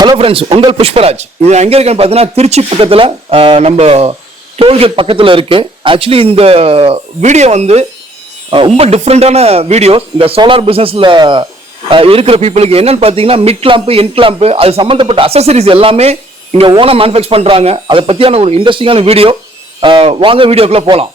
Hello friends, உங்கள் புஷ்பராஜ். இது எங்கே இருக்குன்னு பார்த்தீங்கன்னா திருச்சி பக்கத்தில் நம்ம டோல்கேட் பக்கத்தில் இருக்குது. ஆக்சுவலி இந்த வீடியோ வந்து ரொம்ப டிஃப்ரெண்ட்டான வீடியோ. இந்த சோலார் பிஸ்னஸில் இருக்கிற பீப்புளுக்கு என்னன்னு பார்த்தீங்கன்னா மிட் கிளாம்பு, என் கிளாம்பு, அது சம்மந்தப்பட்ட அசசரிஸ் எல்லாமே இங்கே ஓனாக மேனுஃபேக்சர் பண்ணுறாங்க. அதை பற்றியான ஒரு இன்ட்ரெஸ்டிங்கான வீடியோ. வாங்க வீடியோக்குள்ளே போகலாம்.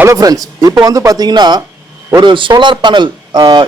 ஹலோ ஃப்ரெண்ட்ஸ், இப்போ வந்து பார்த்தீங்கன்னா ஒரு சோலார் பேனல்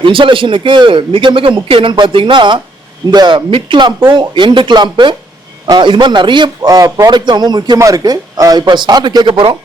இன்ஸ்டாலேஷனுக்கு மிக மிக முக்கியம் என்னன்னு பார்த்தீங்கன்னா இந்த மிட் கிளாம்பும் எண்டு கிளாம்பு, இது மாதிரி நிறைய ப்ராடக்ட் ரொம்ப முக்கியமாக இருக்குது. இப்போ சார்ட்டு கேட்க போகிறோம்.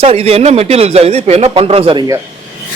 சார், இது என்ன மெட்டீரியல் சார்? இது இப்போ என்ன பண்ணுறோம் சார்?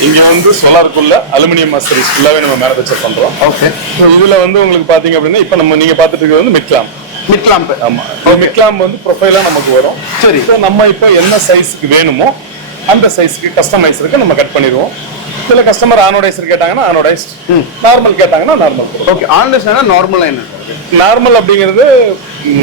இங்கே வந்து சோலாருக்குள்ள அலுமினியம் அசரிஸ் ஃபுல்லாகவே நம்ம மேனுஃபேக்சர் பண்ணுறோம். ஓகே. இதில் வந்து உங்களுக்கு பார்த்தீங்க அப்படின்னா இப்போ நீங்கள் பார்த்துட்டு இருக்கிறது வந்து மிட் கிளாம்ப். மிட் கிளாம்பு, ஆமாம். மிட் கிளாம்ப் வந்து ப்ரொஃபைலாக நமக்கு வரும். சரி. ஸோ நம்ம இப்போ என்ன சைஸுக்கு வேணுமோ அந்த சைஸ்க்கு கஸ்டமைஸருக்கு நம்ம கட் பண்ணிடுவோம். சில கஸ்டமர் ஆனோடைசர் கேட்டாங்கன்னா ஆனோடைஸ்ட், நார்மல் கேட்டாங்கன்னா நார்மல். ஓகே. ஆனோடைஸ்னா நார்மலாக என்ன? நார்மல் அப்படிங்கிறது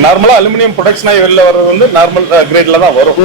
நார்மலாக அலுமினியம் ப்ரொடக்ஷனாக வெளில வர்றது வந்து நார்மல் கிரேடில் தான் வரும்.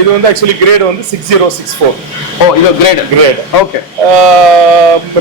இது வந்து ஆக்சுவலி கிரேட் வந்து 6064. ஓ, இது கிரேட். ஓகே.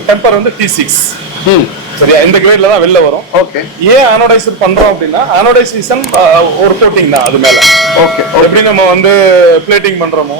டெம்பர் வந்து T6. சரியா, இந்த கிரேட்ல தான் வெளில வரும். ஓகே. ஏன் ஆனோடைசர் பண்றோம் அப்படின்னா ஆனோடைசேஷன் ஒரு கோட்டிங் தான் அது மேல. ஓகே. எப்படி நம்ம வந்து பிளேட்டிங் பண்றோமோ,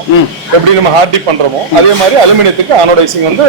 எப்படி நம்ம ஹார்டி பண்றோமோ, அதே மாதிரி அலுமினியத்துக்கு ஆனோடைசிங் வந்து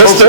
பெஸ்ட்.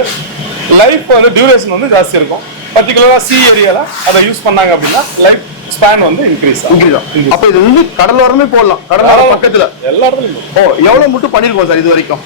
லைஃப் வந்து டியூரேஷன் வந்து ஜாஸ்தி இருக்கும். பர்டிகுலரா சி ஏரியால அதை யூஸ் பண்ணாங்க அப்படின்னா லைஃப் ஸ்பேன் வந்து இன்க்ரீஸ் ஆகும். அப்ப இது வந்து கடலோரமே போடலாம், கடலோர பக்கத்துல எல்லா இடத்துலயும். ஓ, எவ்வளவு மட்டும் பண்ணிருக்கோம் சார் இது வரைக்கும்?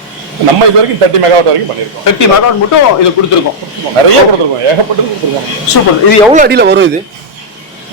நம்ம இது வரைக்கும் 30 மெகாவாட் வரைக்கும் பண்ணிருக்கோம். 30 மெகாவாட் மட்டும் இது கொடுத்துருக்கோம். நிறைய கொடுத்துருக்கோம், ஏகப்பட்டது கொடுத்துருக்கோம். சூப்பர். இது எவ்வளவு அடியில வரும்? இது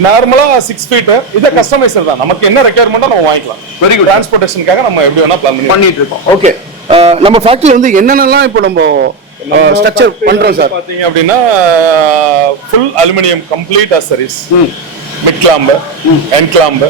நார்மலா 6 ஃபீட். இத கஸ்டமைசர் தான், நமக்கு என்ன ரெக்யர்மெண்டோ நம்ம வாங்கிக்கலாம். Very good. டிரான்ஸ்போர்ட்டேஷனுக்காக நம்ம எப்படி வேணா பிளான் பண்ணிட்டு இருக்கோம். ஓகே. நம்ம ஃபேக்டரியில வந்து என்னென்னலாம் இப்போ நம்ம ஸ்ட்ரக்சர் பண்றோம் சார் பாத்தீங்க அப்படின்னா full aluminium complete accessories, mid clamp, end clamp,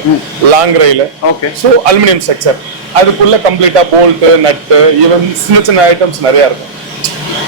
long rail. Okay. So aluminium structure அதுக்குள்ள கம்ப்ளீட்டா போல்ட்டு, நட்டு, ஈவன் சின்ன சின்ன ஐட்டம்ஸ் நிறைய இருக்கும்.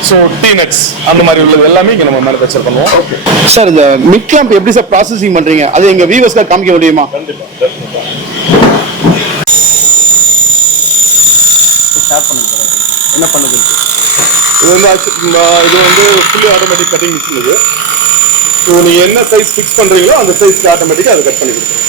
ஸோ டீ நட்ஸ் அந்த மாதிரி உள்ளது எல்லாமே இங்க நம்ம மேனுஃபேக்சர் பண்ணுவோம். Okay sir. இந்த மிட் கிளாம்ப் எப்படி சார் ப்ராசஸிங் பண்றீங்க? அது எங்க வியூவர்ஸ்க்கு காமிக்க முடியுமா? கண்டிப்பா, டெஃபினட்டா ஷேர் பண்ணுங்க சார். என்ன பண்ணுது? இது வந்து ஃபுல்லி ஆட்டோமேட்டிக் கட்டிங் மிஷின். இது ஸோ நீங்க என்ன சைஸ் ஃபிக்ஸ் பண்றீங்களோ அந்த சைஸ்க்கு ஆட்டோமேட்டிக்கா அதை கட் பண்ணி கொடுத்துரும்.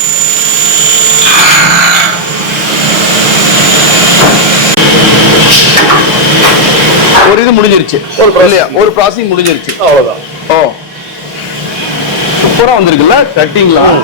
ஒரு இது முடிஞ்சிருச்சு, ஒரு ப்ராசஸிங் முடிஞ்சிருச்சு, அவ்வளவுதான். ஓ, சூப்பரா வந்திருக்குல்ல கட்டிங்லாம்.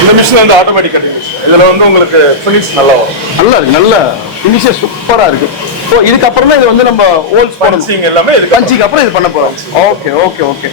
இந்த மிஷின் வந்து ஆட்டோமேட்டிக் கட்டிங் மிஷின். இதுல வந்து உங்களுக்கு ஃபினிஷ் நல்லா வரும். நல்லா இருக்கு, நல்ல ஃபினிஷ் சூப்பரா இருக்கு. ஓ, இதுக்கு அப்புறம் தான் இது வந்து நம்ம ஹோல்ஸ் பஞ்சிங் எல்லாமே இது பஞ்சிங் அப்புறம் இது பண்ண போறோம். Okay okay okay.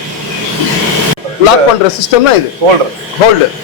லாக் பண்ற சிஸ்டம் தான் இது. ஹோல்டர்.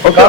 ஓகே.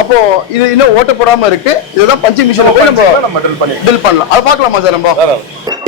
அப்போ இது இன்னும் ஓட்ட போடாம இருக்கு. இதுதான் பஞ்சிங் மிஷின்ல போய் நம்ம ட்ரில் பண்ணலாம். அதை பார்க்கலாமா சார் நம்ம?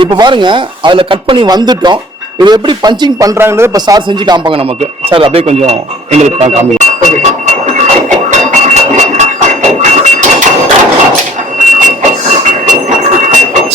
இப்போ பாருங்க, அதுல கட் பண்ணி வந்துட்டோம். இது எப்படி பஞ்சிங் பண்றாங்கன்றத இப்ப சார் செஞ்சு காமிப்பாங்க நமக்கு. சார் அப்படியே கொஞ்சம் எங்களுக்கு காமிங்க.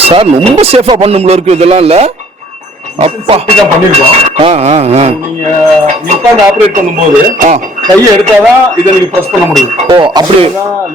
சார் ரொம்ப சேஃபா பண்ணும்போது இருக்கு இதெல்லாம் இல்ல? அப்பா பண்ணிருக்கோம். நீங்க உட்கார்ந்து ஆபரேட் பண்ணும்போது கையை எடுத்தாதான் இதை நீங்க பிரஸ் பண்ண முடியும். ஓ, அப்படி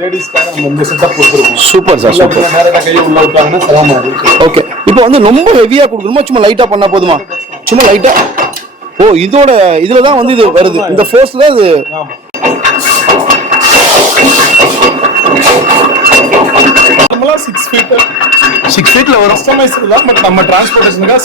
லேடிஸ்க்காக நம்ம இந்த செட்டப் கொடுத்துருக்கோம். Super sir, super. நேரா கையை உள்ள விட்டாங்கன்னா சிரமமா இருக்கு. ஓகே. இப்போ வந்து ரொம்ப ஹெவியா கொடுக்கணுமா, சும்மா லைட்டா பண்ணா போதுமா? சும்மா லைட்டா. ஓ, இதோட இதுல தான் வந்து இது வருது, இந்த ஃபோர்ஸ்ல இது. ஆமா. 6 ஃபீட்ல வரும். கஸ்டமைஸ்டு தான், பட் நம்ம டிரான்ஸ்போர்ட்டேஷனுக்காக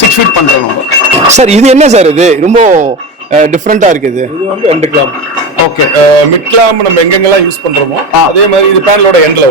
6 ஃபீட் பண்றோம் நம்ம. சார், இது என்ன சார்? இது ரொம்ப டிஃபரெண்டா இருக்குது. இது வந்து எண்ட் கிளாம்ப். ஓ, ஓகே மிட் கிளாம்ப் நம்ம எங்கெங்கெல்லாம் யூஸ் பண்றோமோ அதே மாதிரி இது பேனலோட எண்ட்ல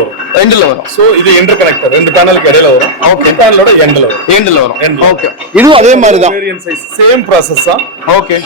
வரும் சோ இது இன்டர் கனெக்டர் ரெண்டு பேனலுக்கு இடையில வரும் ஓகே பேனலோட எண்ட்ல வரும் ஓகே இதுவும் அதே மாதிரி தான் வேரியன்ட் சைஸ் சேம் process தான் ஓகே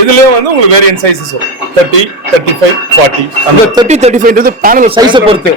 இதுலயே வந்து உங்களுக்கு வேரியன்ட் சைஸஸ் வரும் 30 35 40 அந்த 30 35ன்றது பேனல் சைஸை பொறுத்து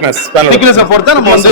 திக்னஸ் பொறுத்து நம்ம வந்து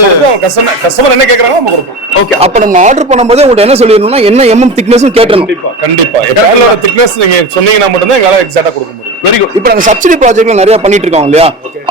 கஸ்டமர் என்ன கேக்குறாங்க நம்ம கொடுப்போம் ஓகே அப்ப நம்ம ஆர்டர் பண்ணும்போது உங்களுக்கு என்ன சொல்லிரணும்னா என்ன எம்எம் திக்னஸ் கேட்றணும் கண்டிப்பா பேனலோட திக்னஸ் நீங்க சொன்னீங்கன்னா மட்டும் தான் எங்களால எக்ஸாக்ட்டா கொடுக்க முடியும் வெரி குட் இப்போ நாங்க சப்சிடி ப்ராஜெக்ட்ல நிறைய பண்ணிட்டு இருக்கோம் இல்லையா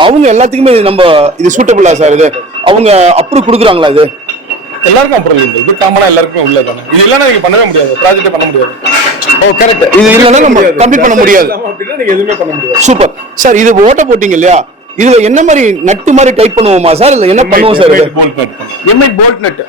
அவங்க எல்லாத்துக்குமே நம்ம இது சூட்டபிளா சார் இது அவங்க அப்ரூவ் கொடுக்குறாங்களா இது எல்லாருக்கும் அப்ரூவல் இல்லை இது காமனா எல்லாருக்குமே உள்ளதானே இது இல்லனா நீங்க பண்ணவே முடியாது ப்ராஜெக்ட் பண்ண முடியாது ஓ கரெக்ட் இது இல்லனா நம்ம கம்ப்ளீட் பண்ண முடியாது அப்படினா நீங்க எதுவுமே பண்ண முடியாது சூப்பர் சார் இது ஓட்ட போட்டிங்க இல்லையா இதுல என்ன மாதிரி நட் மாதிரி டைப் பண்ணுவோமா சார் இல்ல என்ன பண்ணுவோம் சார் போல்ட் நட் எம்ஐ போல்ட் நட்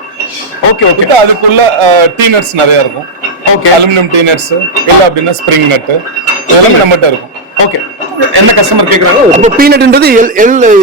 ஓகே ஓகே அதுக்குள்ள டீ நட்ஸ் நிறைய இருக்கும் ஓகே அலுமினியம் டீ நட்ஸ் இல்ல அப்படினா ஸ்ப்ரிங் நட் இதெல்லாம் நம்மட்ட இருக்கும் ஓகே என்ன கஸ்டமர் கேக்குறாங்க அப்ப பீனட்ன்றது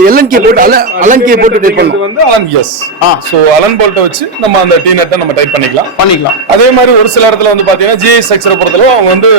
எல்என்கே போட்டு அலன்கே போட்டு டைப் பண்ணுவோம் இது வந்து அலன் எஸ் சோ அலன் போல்ட்ட வச்சு நம்ம அந்த டி நட்டை நம்ம டைப் பண்ணிக்கலாம் அதே மாதிரி ஒரு சில இடத்துல வந்து பாத்தீங்கன்னா ஜிஐ ஸ்ட்ரக்சரை பொறுத்தளவு அவங்க வந்து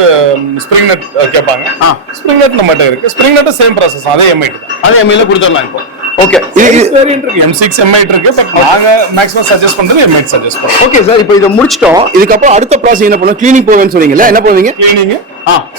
ஸ்ப்ரிங் நட் கேட்பாங்க ஸ்ப்ரிங் நட் நம்மட்ட இருக்கு ஸ்ப்ரிங் நட் சேம் process அதே எம்ஐ தான் அதே எம்ஐல கொடுத்துறலாம் இப்போ ஓகே இது வேரியன்ட் இருக்கு M6 M8 இருக்கு பட் நாங்க மேக்ஸிமம் சஜஸ்ட் பண்றது M8 சஜஸ்ட் பண்றோம் ஓகே சார் இப்போ இத முடிச்சிட்டோம் இதுக்கு அப்புறம் அடுத்த process என்ன பண்ணுவோம் க்ளீனிங் போவேன்னு சொன்னீங்கல என்ன பண்ணுவீங்க க்ளீனிங்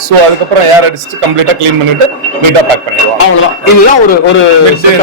சோ அதுக்கு அப்புறம் ஏர் அடிச்சிட்டு கம்ப்ளீட்டா க்ளீன் பண்ணிட்டு நீட்டா பேக் பண்ணிடுவோம் அவ்வளவுதான் இதுதான்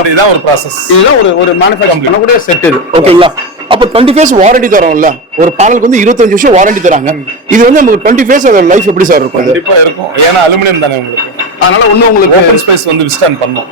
இதுதான் ஒரு process இதுதான் ஒரு manufacturing பண்ணக்கூடிய செட் இது ஓகேங்களா அப்ப 20 ஃபேஸ் வாரண்டி தரோம்ல ஒரு பானலுக்கு வந்து 25 வருஷம் வாரண்டி தராங்க இது வந்து நமக்கு 20 ஃபேஸ் அதோட லைஃப் எப்படி சார் இருக்கும் கண்டிப்பா இருக்கும் ஏன்னா அலுமினியம் தானே உங்களுக்கு அதனால ஒண்ணு உங்களுக்கு ஓபன் ஸ்பேஸ் வந்து விஸ்டாண்ட் பண்ணும்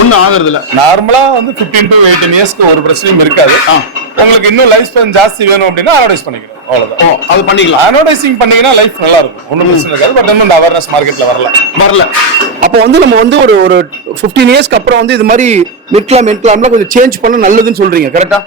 ஒண்ணு ஆகுறது இல்ல நார்மலா வந்து 15 to 18 இயர்ஸ்க்கு ஒரு பிரச்சனையும் இருக்காது உங்களுக்கு இன்னும் லைஃப் ஸ்பேன் ஜாஸ்தி வேணும் அப்படின்னா அனோடைஸ் பண்ணிக்கலாம் அவ்வளவுதான் அது பண்ணிக்கலாம் அனோடைசிங் பண்ணீங்கன்னா லைஃப் நல்லா இருக்கும் ஒண்ணும் பிரச்சனை இருக்காது பட் இன்னும் அவேர்னஸ் மார்க்கெட்ல வரல அப்போ வந்து நம்ம வந்து ஒரு 15 இயர்ஸ்க்கு அப்புறம் வந்து இது மாதிரி மிட் கிளாம்ல கொஞ்சம் சேஞ்ச் பண்ண நல்லதுன்னு சொல்றீங்க கரெக்டா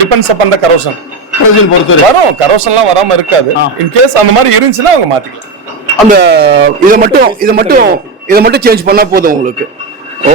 டிபெண்ட்ஸ் அப்பான் தி கரோஷன் பொறுத்து வரும் கரோஷன்லாம் வராம இருக்காது இன் கேஸ் அந்த மாதிரி இருந்துச்சுன்னா அவங்க மாத்திக்கலாம் அந்த இத மட்டும் சேஞ்ச் பண்ணா போதும் உங்களுக்கு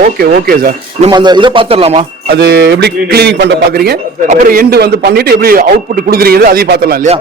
ஓகே ஓகே சார் நம்ம அந்த இதை பாத்துடலாமா அது எப்படி கிளீனிங் பண்ற பாக்குறீங்க அப்புறம் எண்ட் வந்து பண்ணிட்டு எப்படி அவுட்புட் கொடுக்குறீங்க அதையும் பாத்துடலாம் இல்லையா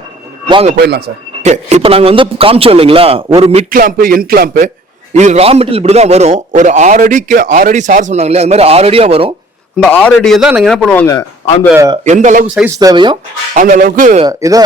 வாங்க போயிடலாம் சார் ஓகே இப்போ நாங்க வந்து காமிச்சோம் இல்லைங்களா ஒரு மிட் கிளாம்ப் எண்ட் கிளாம்ப் இது ரா மெட்டீரியல் இப்படிதான் வரும் ஒரு 6 அடி சார் சொன்னாங்களே அது மாதிரி 6 அடியா வரும் அந்த 6 அடியை தான் நாங்க என்ன பண்ணுவாங்க அந்த எந்த அளவுக்கு சைஸ் தேவையோ அந்த அளவுக்கு இதை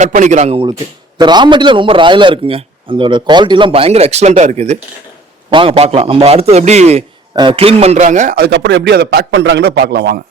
கட் பண்ணிக்கிறாங்க உங்களுக்கு இந்த ரா மெட்டீரியல் ரொம்ப ராயலா இருக்குங்க அதோட குவாலிட்டி எல்லாம் பயங்கர எக்ஸலண்டா இருக்குது வாங்க பார்க்கலாம் நம்ம அடுத்து எப்படி கிளீன் பண்றாங்க அதுக்கப்புறம் எப்படி அதை பேக் பண்றாங்கன்னு பார்க்கலாம் வாங்க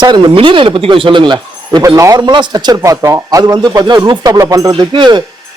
சார் இந்த மினி ரயிலை பத்தி கொஞ்சம் சொல்லுங்களேன் இப்ப நார்மலா ஸ்ட்ரக்சர் பார்த்தோம் அது வந்து பாத்தீங்கன்னா ரூஃப் டாப்ல பண்றதுக்கு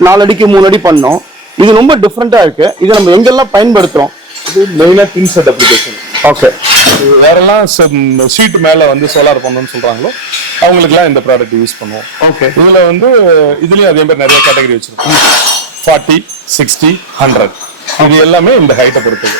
4 அடிக்கு 3 அடி பண்ணோம் இது ரொம்ப டிஃப்ரெண்டா இருக்கு இது நம்ம எங்கெல்லாம் பயன்படுத்துறோம் இது மெயினா டின் செட் அப்ளிகேஷன் ஓகே வேறெல்லாம் ஷீட் மேல வந்து சோலார் பண்ணணும்னு சொல்றாங்களோ அவங்களுக்குலாம் இந்த ப்ராடக்ட் யூஸ் பண்ணுவோம் ஓகே இதுல வந்து இதுலயும் அதே மாதிரி நிறைய கேட்டகரி வச்சிருக்கோம் 40 60 100 இது எல்லாமே இந்த ஹைட்டை பொறுத்தது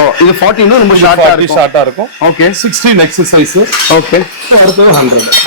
ஓ இது 40 ன்னு ரொம்ப ஷார்ட்டா இருக்கும் ஓகே 60 நெக்ஸ்ட் சைஸ் ஓகே அடுத்து 100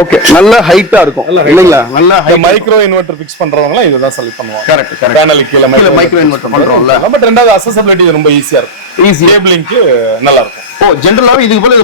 ஓகே நல்ல ஹைட்டா இருக்கும் இல்லைங்களா நல்ல மைக்ரோ இன்வெர்ட்டர் ஃபிக்ஸ் பண்றவங்க இதுதான் செலக்ட் பண்ணுவாங்க கரெக்ட் பேனலுக்கு கீழ மைக்ரோ இன்வெர்ட்டர் பண்றோம்ல நம்ம ரெண்டாவது அக்சஸபிலிட்டி ரொம்ப ஈஸியா இருக்கும் ஈஸி கேபிளிங்க்கு நல்லா இருக்கும் ஓ ஜெனரலாவே இதுக்கு போல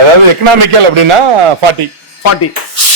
அதாவது எகனாமிக்கல் அப்படினா 40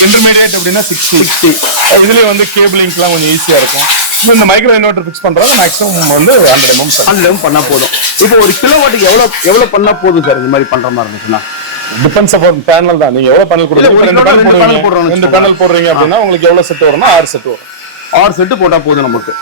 இன்டர்மீடியேட் அப்படினா 60 இதுலயே வந்து கேபிளிங்க்லாம் கொஞ்சம் ஈஸியா இருக்கும் இந்த மைக்ரோ இன்வெர்ட்டர் ஃபிக்ஸ் பண்றாங்க மேக்ஸிமம் வந்து 100 mm பண்ணா போதும் இப்போ ஒரு கிலோவாட்டுக்கு எவ்வளவு பண்ணா போதும் சார் இந்த மாதிரி பண்ற மாதிரி இருந்துச்சுன்னா டிபெண்ட்ஸ் அபான் பேனல் தான் நீங்க எவ்வளவு பேனல் போடுறீங்க ரெண்டு பேனல் போடுறீங்க அப்படின்னா உங்களுக்கு எவ்வளவு செட் வரும்னா 6 செட் வரும் 6 செட் போட்டா போதும் நமக்கு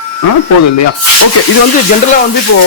போதும் இல்லையா ஓகே இது வந்து ஜெனரலா வந்து இப்போ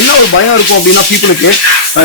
என்ன ஒரு பயம் இருக்கும் அப்படின்னா பீப்புளுக்கு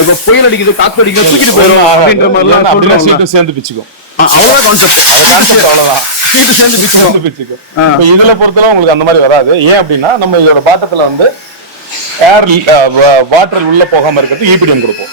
இப்போ புயல் அடிக்குது காத்து அடிக்குது தூக்கிட்டு போயிடும் அப்படின்ற மாதிரிலாம் சொல்றாங்க சீட்டு சேர்ந்து பிச்சுக்கும் அவ்வளவுதான் கான்செப்ட் அவ்வளவுதான் சீட்டு சேர்ந்து பிச்சுக்கும் இப்போ இதுல பொறுத்தவரை உங்களுக்கு அந்த மாதிரி வராது ஏன் அப்படின்னா நம்ம இதோட பாட்டத்துல வந்து ஏர் வாட்டர் உள்ள போகாம இருக்கிறது ஈபிடிஎம் கொடுப்போம்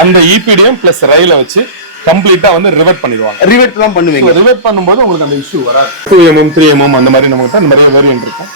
அந்த ஈபிடிஎம் பிளஸ் ரயில வச்சு கம்ப்ளீட்டா வந்து ரிவர்ட் பண்ணிடுவாங்க ரிவர்ட் தான் பண்ணுவீங்க ரிவர்ட் பண்ணும்போது உங்களுக்கு அந்த இஷ்யூ வராது 2mm 3mm அந்த மாதிரி நமக்கு நிறைய வேரியன்ட் இருக்கும்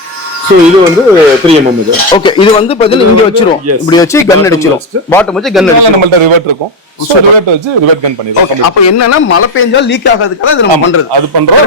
சோ இது வந்து 3mm இது ஓகே இது வந்து பாத்தீங்கன்னா இங்க வச்சிரும் இப்படி வச்சு கன் அடிச்சிரும் பாட்டம் வச்சு கன் அடிச்சிரும் நம்மள்ட்ட ரிவர்ட் இருக்கும் சோ ரிவெட் வச்சு ரிவெட் கன் பண்ணிடுவோம். அப்ப என்னன்னா மழை பெஞ்சா லீக் ஆகாதுக்காக இது நம்ம பண்றது. அது பண்றோம்.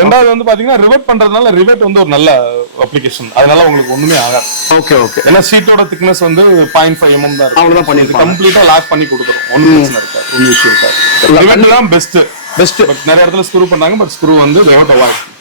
ரெண்டாவது வந்து பாத்தீங்கன்னா ரிவெட் பண்றதுனால ரிவெட் வந்து ஒரு நல்ல அப்ளிகேஷன். அதனால உங்களுக்கு ஒண்ணுமே ஆகாது. ஓகே. ஏன்னா ஷீட்டோட திக்னஸ் வந்து 0.5 mm தான் இருக்கு. அவ்வளவுதான் பண்ணிருக்கோம். கம்ப்ளீட்டா லாக் பண்ணி கொடுத்துரும். ஒண்ணும் பிரச்சனை இருக்காது. ஒண்ணும் இஷ்யூ இருக்காது. ரிவெட் தான் பெஸ்ட். நிறைய இடத்துல ஸ்க்ரூ பண்ணாங்க. பட் ஸ்க்ரூ வந்து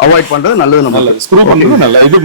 அவாய்ட் பண்றது நல்லது. நல்லது. ஸ்க்ரூ பண்றது நல்லது. இது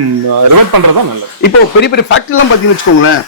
ரிவெட் பண்றது தான் நல்லது. இப்போ பெரிய பெரிய ஃபேக்டரி எல்லாம் பாத்தீங்கன்னு வச்சுக்கோங்களேன்,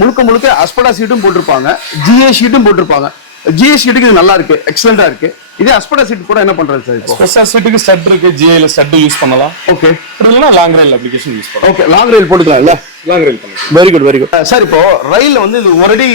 முழுக்க அஸ்படா ஷீட்டும் போட்டிருப்பாங்க, ஜிஏ ஷீட்டும் போட்டிருப்பாங்க. ஜிஏ ஷீட்டுக்கு இது நல்லா இருக்கு, எக்ஸலண்டா இருக்கு. இதே அஸ்படா ஷீட் கூட என்ன பண்றது சார்? இப்போ ஸ்பெஷல் ஷீட்டுக்கு ஸ்டட் இருக்கு, ஜிஏல ஸ்டட் யூஸ் பண்ணலாம். ஓகே. இல்லனா லாங் ரயில் அப்ளிகேஷன் யூஸ் பண்ணலாம். ஓகே, லாங் ரயில் போட்டுக்கலாம் இல்ல? லாங் ரயில் பண்ணலாம். Very good. சார் இப்போ ரயில்ல வந்து இது ஆல்ரெடி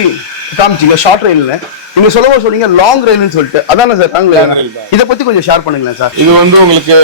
காமிச்சிங்க ஷார்ட் ரயில்ல, நீங்க சொல்லவும் சொன்னீங்க லாங் ரயில்னு சொல்லிட்டு. அதானே சார் லாங் ரயில்? இத பத்தி கொஞ்சம் ஷேர் பண்ணுங்களேன் சார். இது வந்து உங்களுக்கு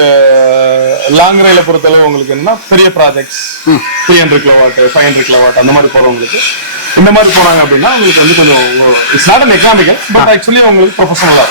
லாங் ரயில பொறுத்தளவு உங்களுக்கு என்ன பெரிய ப்ராஜெக்ட்ஸ் 300 கிலோவாட் 500 கிலோவாட் அந்த மாதிரி போறவங்களுக்கு இந்த மாதிரி போறாங்க அப்படின்னா உங்களுக்கு வந்து கொஞ்சம் it's not an economical, but actually உங்களுக்கு ப்ரொஃபஷனலா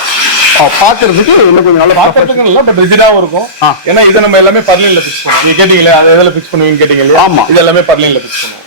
பாக்குறதுக்கு இன்னும் கொஞ்சம் நல்லா பாக்குறதுக்கு நல்லா, பட் ரிஜிடாவும் இருக்கும். ஏன்னா இதை நம்ம எல்லாமே பர்லின்ல பிக்ஸ் பண்ணுவோம். நீங்க கேட்டீங்களே அது எதுல பிக்ஸ் பண்ணுவீங்கன்னு கேட்டீங்க இல்லையா? ஆமா, இது எல்லாமே பர்லின்ல பிக்ஸ் பண்ணுவோம்.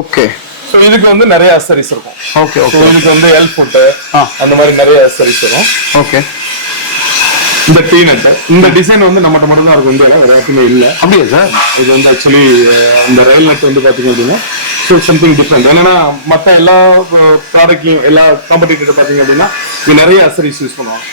ஓகே. சோ இதுக்கு வந்து நிறைய அக்சசரிஸ் இருக்கும். ஓகே. இதுக்கு வந்து எல் ஃபுட் அந்த மாதிரி நிறைய அக்சசரிஸ் வரும். ஓகே. இந்த டீ நட் இந்த டிசைன் வந்து நம்மகிட்ட மட்டும் தான் இருக்கும். இந்தியாவில் வேற யாருக்குமே இல்லை. அப்படியே சார்? இது வந்து ஆக்சுவலி இந்த ரயில் நட் வந்து பாத்தீங்க அப்படின்னா சம்திங் டிஃப்ரெண்ட். என்னன்னா மற்ற எல்லா ப்ராடக்ட்லயும் எல்லா காம்படிட்டர் பாத்தீங்க அப்படின்னா இது நிறைய அக்சசரிஸ் யூஸ் பண்ணுவாங்க.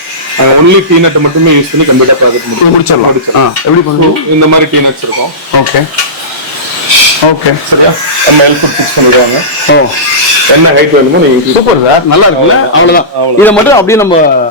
ஒன்லி டீ நட் மட்டுமே யூஸ் பண்ணி கம்ப்ளீட்டா ப்ராஜெக்ட் முடிச்சிடலாம். எப்படி பண்ணுவோம்? இந்த மாதிரி டீ நட்ஸ் இருக்கும். ஓகே. சரியா? நம்ம எல் ஃபுட் ஃபிக்ஸ் பண்ணிடுவாங்க. என்ன ஹைட் வேணுமோ நீங்க. சூப்பர் சார், நல்லா இருக்குல்ல? அவ்வளவுதான். இத மட்டும் அப்படியே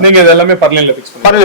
நீங்க இது எல்லாமே பர்லின்ல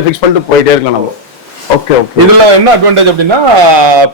ஃபிக்ஸ் பண்ணிட்டு போயிட்டே இருக்கலாம் நம்ம. ஓகே. இதுல என்ன அட்வான்டேஜ் அப்படின்னா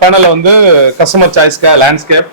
பேனல்ல வந்து கஸ்டமர் சாய்ஸ்க்கு லேண்ட்ஸ்கேப்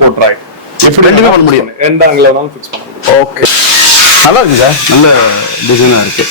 போர்ட்ரைட் ரெண்டுமே பண்ண முடியும். எந்த ஆங்கிள் வேணாலும் ஃபிக்ஸ் பண்ண முடியும். ஓகே, நல்லா இருக்கு சார். நல்ல டிசைனா இருக்கு.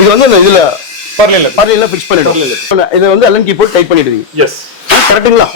இது வந்து இதுல பர்லின்ல ஃபிக்ஸ் பண்ணிடுவோம். இது வந்து எல்என் கீ போட்டு டைட் பண்ணிடுவீங்க. எஸ், கரெக்ட்டுங்களா?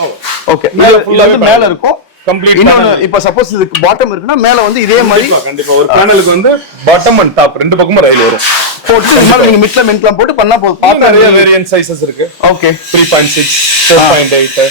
ஓகே. இது வந்து மேல இருக்கும் கம்ப்ளீட். இன்னொன்னு இப்ப சப்போஸ் இதுக்கு பாட்டம் இருக்குன்னா மேல வந்து இதே மாதிரி கண்டிப்பா ஒரு பேனலுக்கு வந்து பாட்டம் அண்ட் டாப் ரெண்டு பக்கமும் ரயில் வரும். போட்டு மேல நீங்க மிட்ல மென்ட்லாம் போட்டு பண்ணா போதும். பாக்க நிறைய வேரியன்ட் சைஸஸ் இருக்கு. ஓகே. 3.6 4.8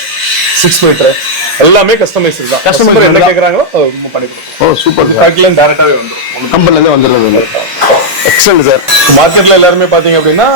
6 மீட்டர் எல்லாமே கஸ்டமைஸ் தான். கஸ்டமர் என்ன கேக்குறாங்களோ நம்ம பண்ணி கொடுப்போம். ஓ சூப்பர். ஃபேக்டரில டைரக்டாவே வந்துரும். கம்பெனில இருந்து வந்துருது. Excellent sir. மார்க்கெட்ல எல்லாரும் பாத்தீங்க அப்படின்னா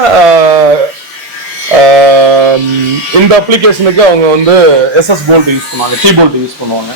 இந்த அப்ளிகேஷனுக்கு அவங்க வந்து எஸ்எஸ் போல்ட் யூஸ் பண்ணுவாங்க, டி போல்ட் யூஸ் பண்ணுவாங்க.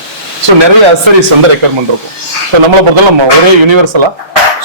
ஸோ நிறைய அக்சசரிஸ் வந்து ரெக்யர்மெண்ட் இருக்கும். ஸோ நம்மளை பொறுத்தவரை நம்ம ஒரே யூனிவர்சலா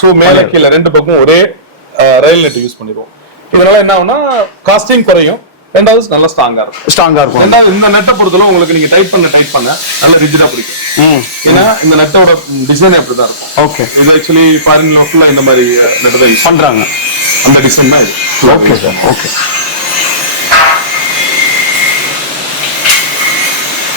ஸோ மேலே கீழே ரெண்டு பக்கம் ஒரே ரயில் நெட் யூஸ் பண்ணிடுவோம். இதனால என்ன ஆகும்னா காஸ்டிங் குறையும். ரெண்டாவது நல்லா ஸ்ட்ராங்கா இருக்கும். ரெண்டாவது இந்த நெட்டை பொறுத்தளவு உங்களுக்கு நீங்க டைட் பண்ண நல்ல ரிஜிடா பிடிக்கும். ஏன்னா இந்த நெட்டோட டிசைன் அப்படிதான் இருக்கும். ஓகே. இது ஆக்சுவலி ஃபாரின்ல ஃபுல்லா இந்த மாதிரி நெட் தான் யூஸ் பண்றாங்க. அந்த டிசைன் தான் இது. Okay sir. Okay,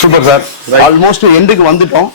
super sir. Almost எண்டுக்கு வந்துட்டோம்.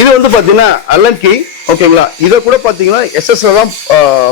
இது வந்து பாத்தீங்கன்னா அல்லன் கீ. ஓகேங்களா? இத கூட பாத்தீங்கன்னா எஸ்எஸ்ல தான்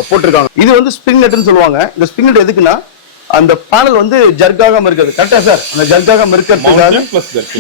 போட்டிருக்காங்க. இது வந்து ஸ்ப்ரிங் நெட்னு சொல்லுவாங்க. இந்த ஸ்ப்ரிங் நெட் எதுக்குன்னா அந்த பேனல் வந்து ஜர்க்காகாம இருக்கிறது. கரெக்டா சார்? அந்த ஜர்க்காகாம இருக்கிறதுக்காக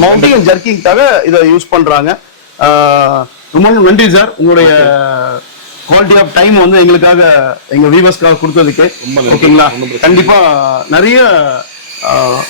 மவுண்டிங் அண்ட் ஜர்க்கிங்காக இதை யூஸ் பண்றாங்க. ரொம்ப நன்றி சார், உங்களுடைய குவாலிட்டி ஆஃப் டைம் வந்து எங்களுக்காக எங்க வியூவர்ஸ்க்காக கொடுத்ததுக்கு. ஓகேங்களா? கண்டிப்பா நிறைய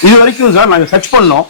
இது வரைக்கும் சார் நாங்க சர்ச் பண்ணோம்,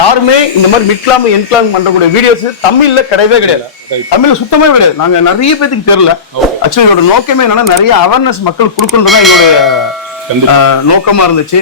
யாருமே இந்த மாதிரி மிட்லாம் என்க்லாம் பண்றக்கூடிய வீடியோஸ் தமிழ்ல கிடையவே கிடையாது. தமிழ்ல சுத்தமே கிடையாது. நாங்க நிறைய பேருக்கு தெரியல. ஆக்சுவலி என்னோட நோக்கமே என்னன்னா நிறைய அவேர்னஸ் மக்கள் கொடுக்கணும்னு தான் எங்களுடைய நோக்கமா இருந்துச்சு.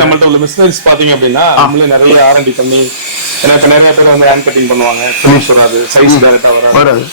நம்மள்ட்ட உள்ள மிஷினரிஸ் பாத்தீங்க அப்படின்னா நம்மளே நிறைய R&D பண்ணி நிறைய பேர் வந்து ஹேண்ட் கட்டிங் பண்ணுவாங்க. ஃபினிஷ் வராது, சைஸ் டைரக்டா வராது.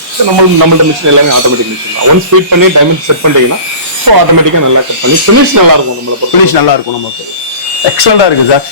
நம்மள்ட்ட மிஷின் எல்லாமே ஆட்டோமேட்டிக் மிஷின் தான். ஒன்ஸ் ஃபீட் பண்ணி டைமண்ட் செட் பண்ணிட்டீங்கன்னா ஆட்டோமேட்டிக்கா நல்லா கட் பண்ணி ஃபினிஷ் நல்லா இருக்கும். நம்மள ஃபினிஷ் நல்லா இருக்கும். நமக்கு எக்ஸலண்டா இருக்கு சார்.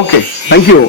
Okay, thank you.